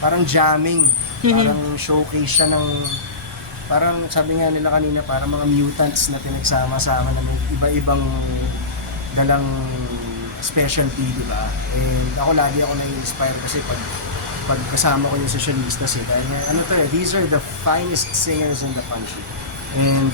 parang jamming, parang showcase siya ng, parang sabi nga nila kanina, parang mga mutants na pinagsama-sama na may iba-ibang dalang specialty, di ba? And ako lagi ako na-inspire kasi pag kasama ko yung Sessionistas dahil ano to these are the finest singers in the country. And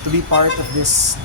to be part of this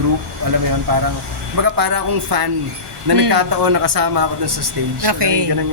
group, alam mo yun, parang, baga para akong fan na nagkataon nakasama ako dun sa stage. Okay. Ganun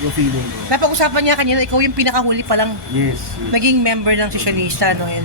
yung feeling ko. Napag-usapan niya kanina, ikaw yung pinakahuli pa lang Yes. naging member ng Sessionista, no? And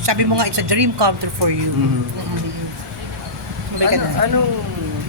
sabi mo nga, it's a dream come true for you. Sabay ka na.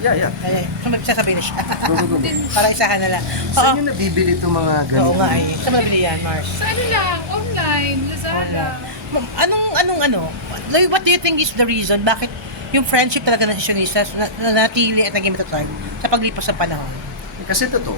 Yeah. Ay, so magsasabi na siya. Go. Para isahan na lang. Saan yung nabibili itong mga ganito? Oo nga eh. Saan mo nabili yan, Mars? Sa ano lang, online, Lazada. What do you think is the reason bakit yung friendship talaga ng Sessionistas natili at naging matatag sa paglipas ng panahon? Kasi totoo,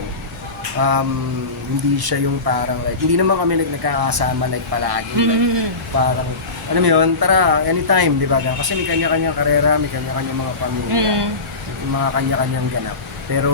hindi siya yung parang like, hindi naman kami like nagkakasama like palagi. Like, parang, alam mo yun, tara, anytime, di ba? Kasi may kanya-kanyang karera, may kanya-kanyang mga pamilya, may mga kanya-kanyang ganap. Pero,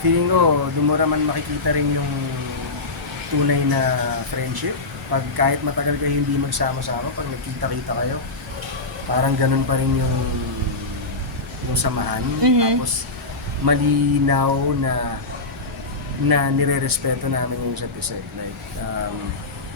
feeling ko, doon mo naman makikita rin yung tunay na friendship. Pag kahit matagal kayo hindi magsama-sama, pag nagkita-kita kayo, parang ganun pa rin yung samahan. Tapos, malinaw na nire-respeto namin yung isa't isa. Like,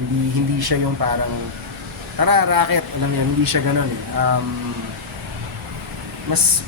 hindi siya yung parang tara, racket, alam niyo, hindi siya gano'n eh. Mas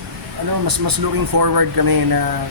looking forward kami na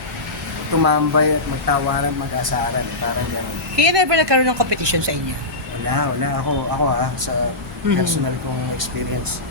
tumambay at magtawaran, mag-asaran, parang gano'n. Kaya never nagkaroon ng competition sa inyo? Wala. Ako sa personal kong experience,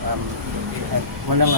walang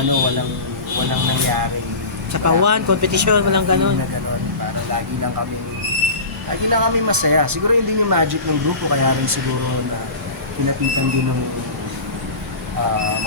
nangyari. Sa pawan, competition, walang Hindi ganon. na gano'n. Parang lagi lang kami masaya. Siguro hindi yung magic ng grupo, kaya rin siguro na pinapitan din ng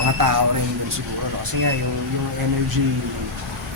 mga tao rin din siguro. Kasi nga, yung energy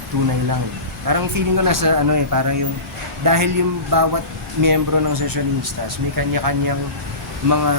tunay lang. Parang feeling ko nasa parang yung, dahil yung bawat miyembro ng Sessionistas, may kanya-kanyang mga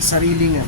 sariling,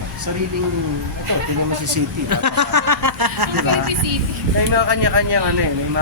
tingnan mo si City. Diba? City. May mga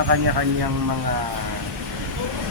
kanya-kanyang mga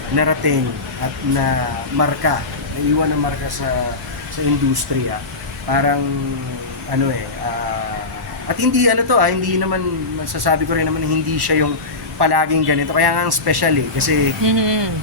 narating at na marka, naiwan na marka sa industriya. Parang at hindi hindi naman masasabi ko rin naman na hindi siya yung palaging ganito. Kaya nga ang special kasi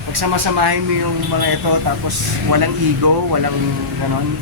pag samasamahin mo yung mga ito tapos walang ego, walang ganon.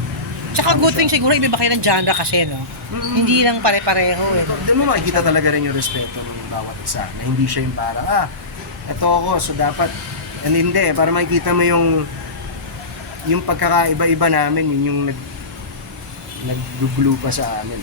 Tsaka good thing siguro, iba kayo ng genre kasi, no? Hindi lang pare-pareho eh. Doon mo makikita talaga rin yung respeto ng bawat isa. Na hindi siya yung parang, ito ako, so dapat, and hindi, para makikita mo yung pagkakaiba-iba namin, yun yung nag-glue pa sa amin.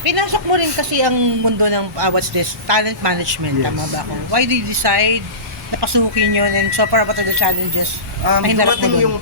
Pinasok mo rin kasi ang mundo ng what's this, talent management, Yes, tama ba ako? yes. Why did you decide na pasukin yun and so far what are the challenges na hinarap mo Dumating dun? yung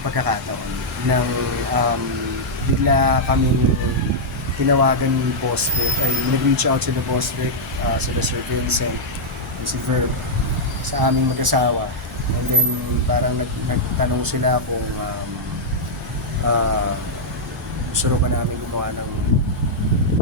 pagkakataon ng bigla kaming tinawagan ni Boss Vic, ay nag-reach out sila Boss Vic, sila Sir Vincent, si Verb, sa aming mag-asawa. And then parang nagtanong sila kung gusto ba namin gumawa ng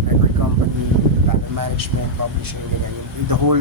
record company, talent management, publishing, ganyan, the whole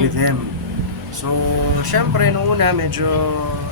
with them. So, syempre, nung una, medyo,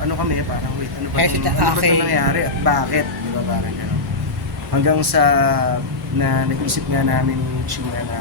kami, parang, wait, ano ba Okay. itong nangyari at bakit? Di ba, parang gano'n. Hanggang sa, na nag-isip nga namin ni China na,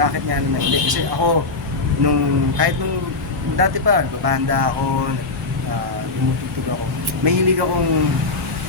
bakit nga naman hindi? Kasi ako, kahit nung dati pa, babanda ako, lumututog ako.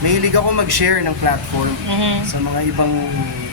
Mahilig ako mag-share ng platform sa mga ibang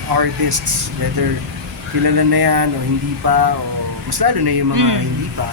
artists, whether kilala na yan o hindi pa, o mas lalo na yung mga hindi pa,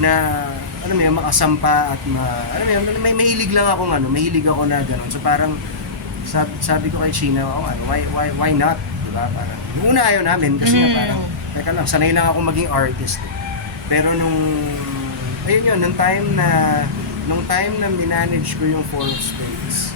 na makasampa at mahilig lang ako mahilig ako na gano'n. So parang sabi ko kay China, why not? Diba? Parang yung una ayaw namin kasi nga parang teka lang, sanay lang ako maging artist. Pero nung time na minanage ko yung Four of Spades.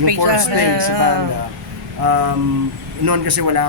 Yung Four of Spades sa banda. Noon kasi wala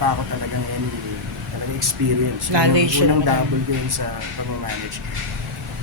pa ako talagang any experience. Knowledge. Unang double ko yun sa pag-manage.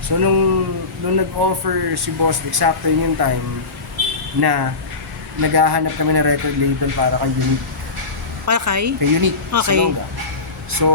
So nung nag-offer si Boss Vic, sakto yun yung time na naghahanap kami ng record label para kay Unique. Para kay? Kay Unique. Okay. Sa Longga. So,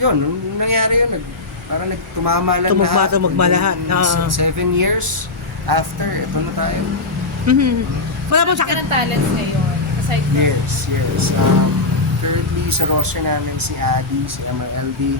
yun, nung nangyari yun, parang tumama lang lahat. Tumugma lahat. Within 7 years after, ito na tayo. Wala bang Ka sakit? ng talents ngayon, aside from Yes. Currently, sa roster namin si Adi, si MLD,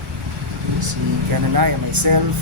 si Kananaya, myself,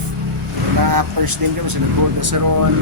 mga actors din kami, sila Gold Saron.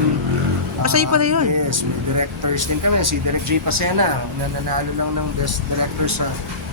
Sa'yo pala yun? Yes, may directors din kami, si Direk J. Pasena, na nanalo lang ng Best Director sa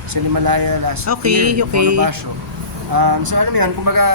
Cinemalaya last Okay. year, Bonabasio. So alam mo yun, kumbaga,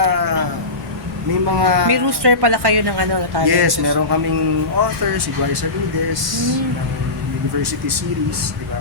may mga... May rooster pala kayo ng talent. Yes, meron kaming author, si Guarisa Ludes, ng University Series, di ba?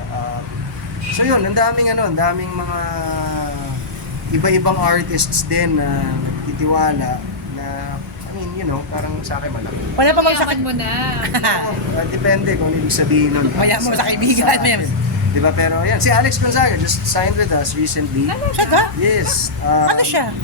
So yun, ang daming mga iba-ibang artists din na nagtitiwala na, I mean, you know, parang sa akin malaki. Wala pa bang sakit? mayaman mo na. Depende kung ano ibig sabihin nun. Mayaman mo sa kaibigan, ma'am. Di ba? Pero yan, si Alex Gonzaga just signed with us recently. Siya ka? Yes. Ano siya?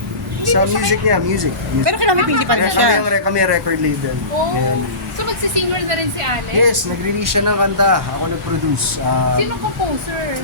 Sa music niya, music. Pero kailangan may pindi pa rin siya. Kami ang record label. Oh, Yan. so magsisinger na rin si Alex? Yes, nag-release siya ng kanta. Ako nag-produce. Sinong composer?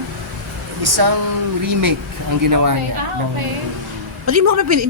Isang remake ang ginawa Okay, niya. okay. Ba't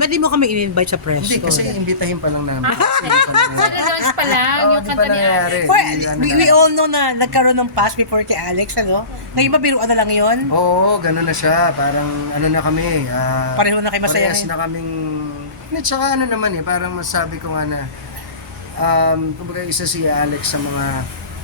di mo kami in-invite sa press? Hindi, kasi imbitahin pa lang namin. Kasi So, na-launch pa lang yung di kanta pa ni nangyayari. Alex. We all know na nagkaroon ng pass before kay Alex, Ngayon mabiruan na lang yun? Oo, gano'n na siya. Parang ano na kami. Pareho na kayo masaya Parehas ngayon. na kaming... Tsaka ano naman parang masabi ko nga na... kumbaga isa si Alex sa mga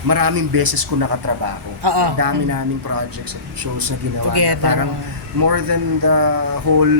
maraming beses ko nakatrabaho. Oo. Ang dami naming projects at shows na ginawa. Together. Parang more than the whole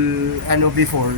before.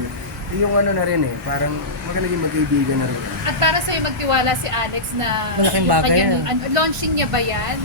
Yung na rin parang naging magkaibigan na rin. At para sa'yo magtiwala si Alex na Malaking yung bagay kanyang- yan. launching niya ba yan?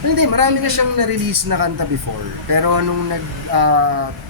Hindi, marami na siyang na-release na kanta before. Pero nung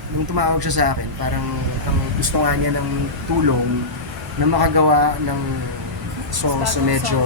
nung tumawag siya sa akin, parang ang gusto nga niya ng tulong na makagawa ng song sa medyo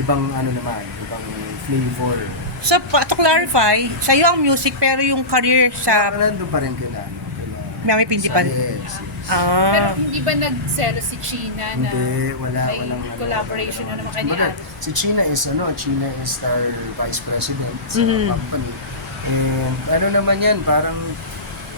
ibang ibang flavor. So, to clarify, sa'yo ang music pero yung career sa Nandun pa rin kila Mami Pindipan. Yes. Pero Ah. hindi ba nagselo si China na Hindi, may walang collaboration na naman kay ni Kumbaga, Alex? si China is our vice president sa Mhm. company. And naman yan, parang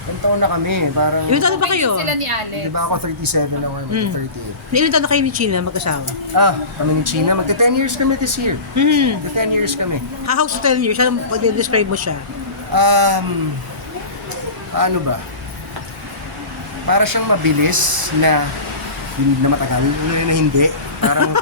ilang taon na kami, parang Ilan taon na ba Okay kayo? sila ni Alex. di ba ako 37 ako, Mm. 38. Ilan taon na kayo ni China mag-asawa? Kami ni China, magta 10 years kami this year. Magta 10 years kami. How to 10 years? Anong pag-describe mo siya? Paano ba? Para siyang mabilis na matagal, na hindi. Parang,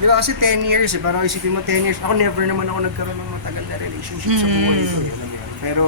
di ba kasi 10 years parang isipin mo 10 years. Ako never naman ako nagkaroon ng matagal na relationship sa buhay ko. Alam mo yun. Pero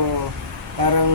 parang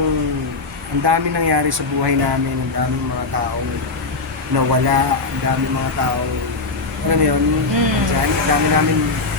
ang dami nangyari sa buhay namin, ang daming mga taong nawala, ang daming mga taong, alam mo yun, dyan, ang dami namin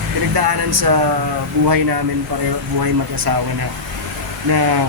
pinagdaanan sa buhay namin, buhay mag-asawa na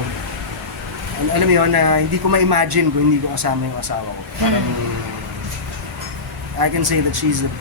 alam mo yun, na hindi ko ma-imagine kung hindi ko kasama yung asawa ko. Parang, I can say that she's the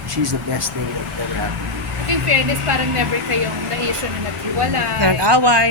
best thing that ever happened. In fairness, parang never kayong na-issue na naghiwalay. Nag-away.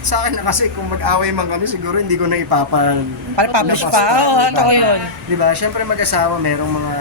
Sa akin na kasi kung mag-away man kami, siguro hindi ko na Para-publish pa. Oo, totoo yun. Di ba? Siyempre mag-asawa, merong mga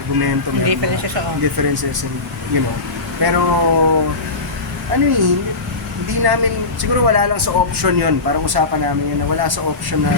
argumento, merong Differences, oo. differences, and, Pero, hindi namin, siguro wala lang sa option yun. Parang usapan namin yun na wala sa option na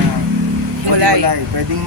Walay. Pwedeng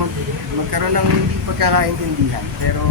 magkaroon ng hindi pagkakaintindihan. Pero,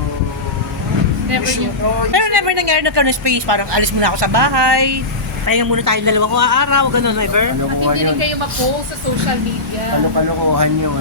Never knew. Pero never nangyari nagkaroon ng space, parang alis muna ako sa bahay, pahinga muna tayo dalawang araw, ganun, never? At kalokohan hindi rin yun. kayo ma-post sa social media. Kalokohan yung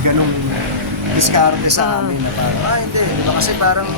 ganong diskarte sa amin na parang, hindi. Diba? Kasi parang,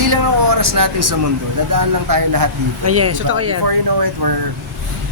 ilang ang oras natin sa mundo, dadaan lang tayo lahat dito. Yes, Diba? totoo yan. Before you know it, we're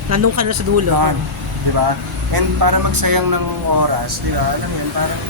Nandun ka na sa dulo. gone. Diba? And para magsayang ng oras, diba? Alam mo yun, parang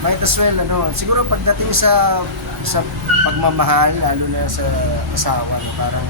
might as well, siguro pagdating sa pagmamahal, lalo na sa asawa, parang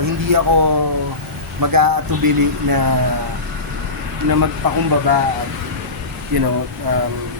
hindi ako mag-aatubili na magpakumbaba at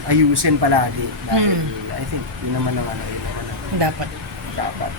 ayusin palagi dahil I think yun naman ang Dapat. dapat.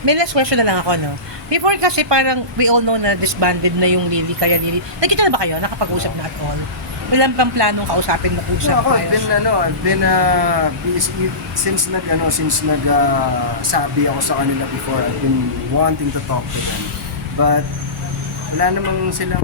May last question na lang ako, Before kasi parang we all know na disbanded na yung Lily, kaya Lily. Nakita na ba kayo? Nakapag-usap na at all? Wala bang planong kausapin mag-usap? Ako, I've been since sabi ako sa kanila before, I've been wanting to talk to them. But wala namang silang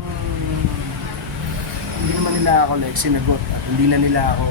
hindi naman nila ako like sinagot at hindi na nila ako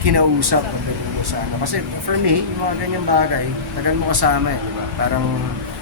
kinausap pagdating sa ano. Kasi for me, yung mga ganyang bagay, tagal mo kasama di ba? Parang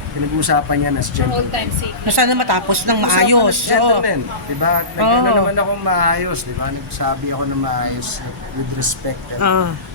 pinag-uusapan niya as For gentleman. all time sake. Na sana matapos ng maayos. As gentleman, di ba? Nag-ano Oo. naman akong maayos, di ba? Nagsabi ako ng maayos with respect and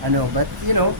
ano, but you know,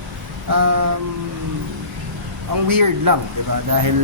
ang weird lang, di ba? Dahil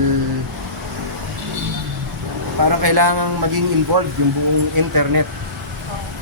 parang kailangang maging involved yung buong internet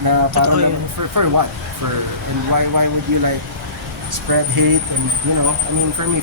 na parang Totoo yun. for what? And why would you like spread hate and you know, I mean for me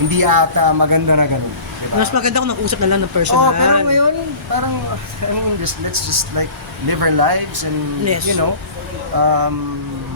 hindi ata maganda na ganun, di ba? Mas maganda kung nag-usap na lang ng Oh, personal. pero ngayon parang I mean let's just like live our lives and Yes. you know,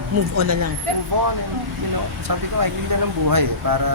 Move on na lang. move on and you know, sabi ko ay ganda ng buhay para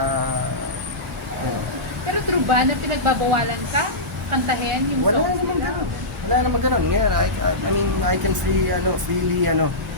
you know, Pero true ba na pinagbabawalan ka? Kantahin yung wala songs naman nila? ganun. Wala naman ganun. Yeah, I mean, I can freely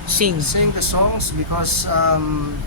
Sing. sing the songs because ang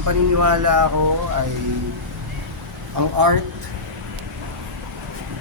paniniwala ko ay ang art,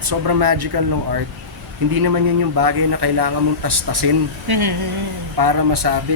sobrang magical ng art. Hindi naman yun yung bagay na kailangan mong tastasin para masabi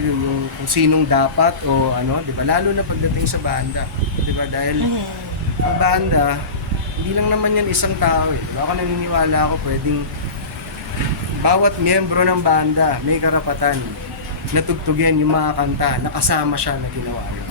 kung sinong dapat o ano, di ba? Lalo na pagdating sa banda, di ba? Dahil ang banda, hindi lang naman yan isang tao eh. Diba? Ako naniniwala ako pwedeng bawat miyembro ng banda may karapatan na tugtugin yung mga kanta na kasama siya na ginawa yun.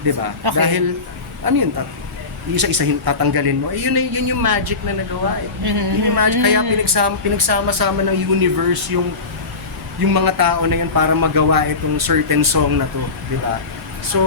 Di ba? Okay. Dahil, ano yun, isa-isa tatanggalin mo. Eh, yun yung magic na nagawa eh. Yun yung magic. Kaya pinagsama-sama ng universe yung mga tao na yan para magawa itong certain song na to. Di ba? So,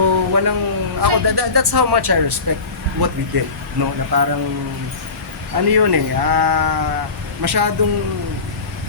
ako, that's how much I respect what we did. No? Na parang, ano yun eh, masyadong,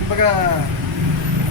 kumbaga,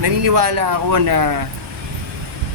naniniwala ako na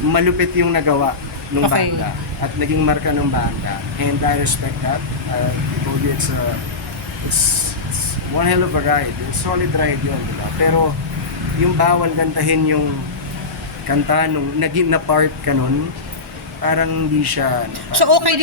malupit yung nagawa ng Okay. banda at naging marka ng banda, and I respect that. I told you it's one hell of a ride, it's solid ride yun, diba? Pero yung bawal kantahin yung kanta nung naging na part ka nun, parang hindi siya So okay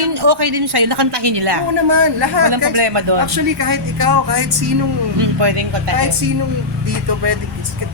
din sa'yo, nakantahin nila. oo naman, lahat. Walang problema doon. Actually, kahit ikaw, kahit sinong Pwedeng kantahin. kahit sinong dito, pwede,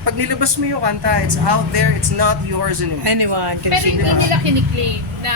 pag nilabas mo yung kanta, it's out there, it's not yours anymore. Anyone can Pero sing. hindi diba? nila kiniklaim na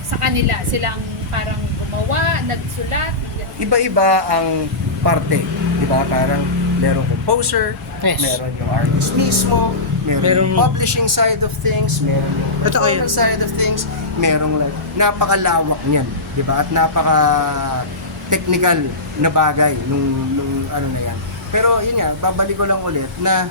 sa kanila silang parang gumawa, nagsulat. Iba-iba ang parte, di ba? Parang merong composer, Yes. meron yung artist mismo, meron yung Merong- publishing side of things, meron yung Totoo yun. performance side of things, merong like, napakalawak niyan, di ba? At napaka-technical na bagay nung ano na yan. Pero yun nga, babalik ko lang ulit na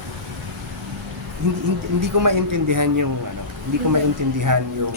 hindi ko maintindihan yung ano, hindi ko maintindihan yung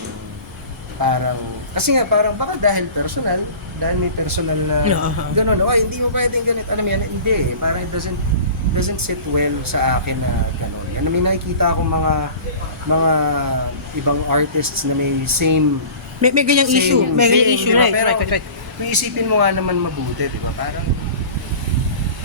parang, kasi nga parang baka dahil dahil may personal na gano'n, oh, hindi mo pwedeng ganit, alam mo yan, hindi eh, parang it doesn't sit well sa akin na gano'n. Yan, may nakikita akong mga ibang artists na may same May ganyang issue. May ganyang thing, issue, di ba? right, Pero right. iisipin mo nga naman mabuti, di ba? Parang,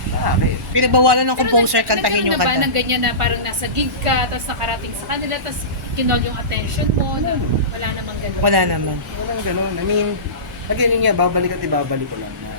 bakit? Pinagbawalan ng composer kantahin yung na ba ng kanta. ganyan na parang nasa gig ka, tapos nakarating sa kanila, tapos kinol yung attention mo, na wala namang ganun. Wala naman. Walang ganun. I mean, again, yun nga, babalik at ibabalik ko lang na,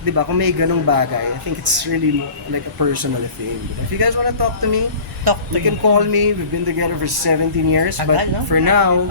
di ba, kung may ganung bagay, I think it's really like a personal thing. If you guys wanna talk to me, Talk to you can you. call me. We've been together for 17 years. But Tagal, no? for now,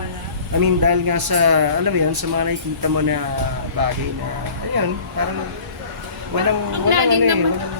I mean, dahil nga sa, alam mo yun, sa mga nakikita mo na bagay na, ayun, parang walang lalim ano eh, naman. walang,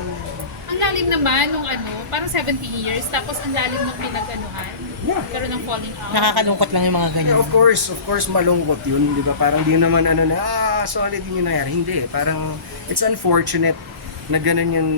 Ang lalim naman nung ano, parang 17 years, tapos ang lalim nung pinag-anuhan. Yeah. Karoon ng falling out. Nakakalungkot lang yung mga yeah, ganyan. of course, malungkot yun, di ba? Parang di naman ano na, solid yun yung nangyari. Hindi, parang, it's unfortunate na ganun yung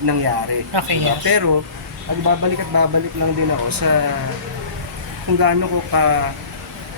nangyari. Okay, Diba? yes. Pero, babalik lang din ako sa kung gaano ko pa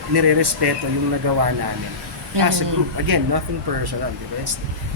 nire-respeto yung nagawa namin as a group. Again, nothing personal, di ba?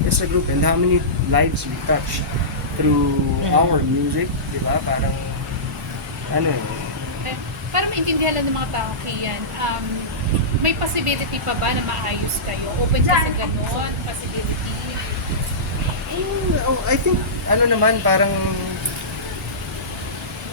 It's a group, and how many lives we touched through our music, di ba? Parang, ano Eh, para maintindihan lang ng mga tao, Kian, may possibility pa ba na maayos kayo? Open ka sa ganon? Possibility? I think, ano naman, parang,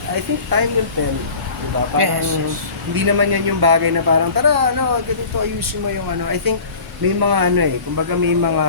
I think time will tell. Diba? Parang, Yes. hindi naman yan yung bagay na parang, tara, ano, ganito, ayusin mo yung ano. I think, may mga ano eh, kumbaga may mga,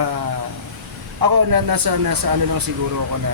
ako nasa ano lang siguro ako na,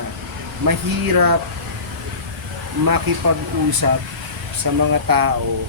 mahirap makipag-usap sa mga tao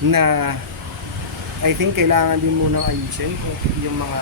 na I think kailangan din munang ayusin yung mga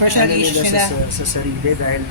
Personal ano issues nila nila. sa sarili dahil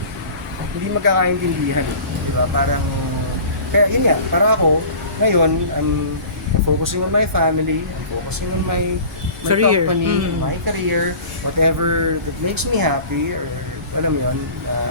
hindi magkakaintindihan, di ba? Parang, kaya yun nga, para ako, ngayon, I'm focusing on my family, I'm focusing on my Career. company, my career, whatever that makes me happy, or alam mo yun,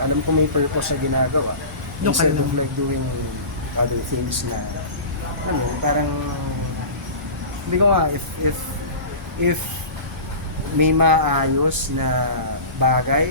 alam ko may purpose na ginagawa. Doon ka Instead of lang. like doing other things na, alam mo, parang, hindi ko nga, if may maayos na bagay,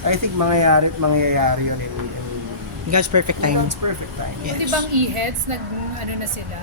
I think mangyayari yun in God's perfect time. God's perfect time. Yes. Buti bang e-heads, ano na sila?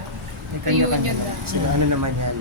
May kanya-kanya Reunion na. na. Sila ano naman yan,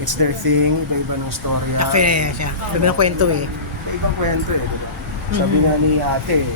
it's their thing, iba-iba ng storya. Ako na siya. Sabi ng kwento eh. May ibang kwento eh, di ba? Sabi nga ni ate,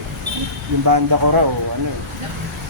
yung banda ko raw, ano,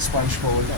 sponge cola.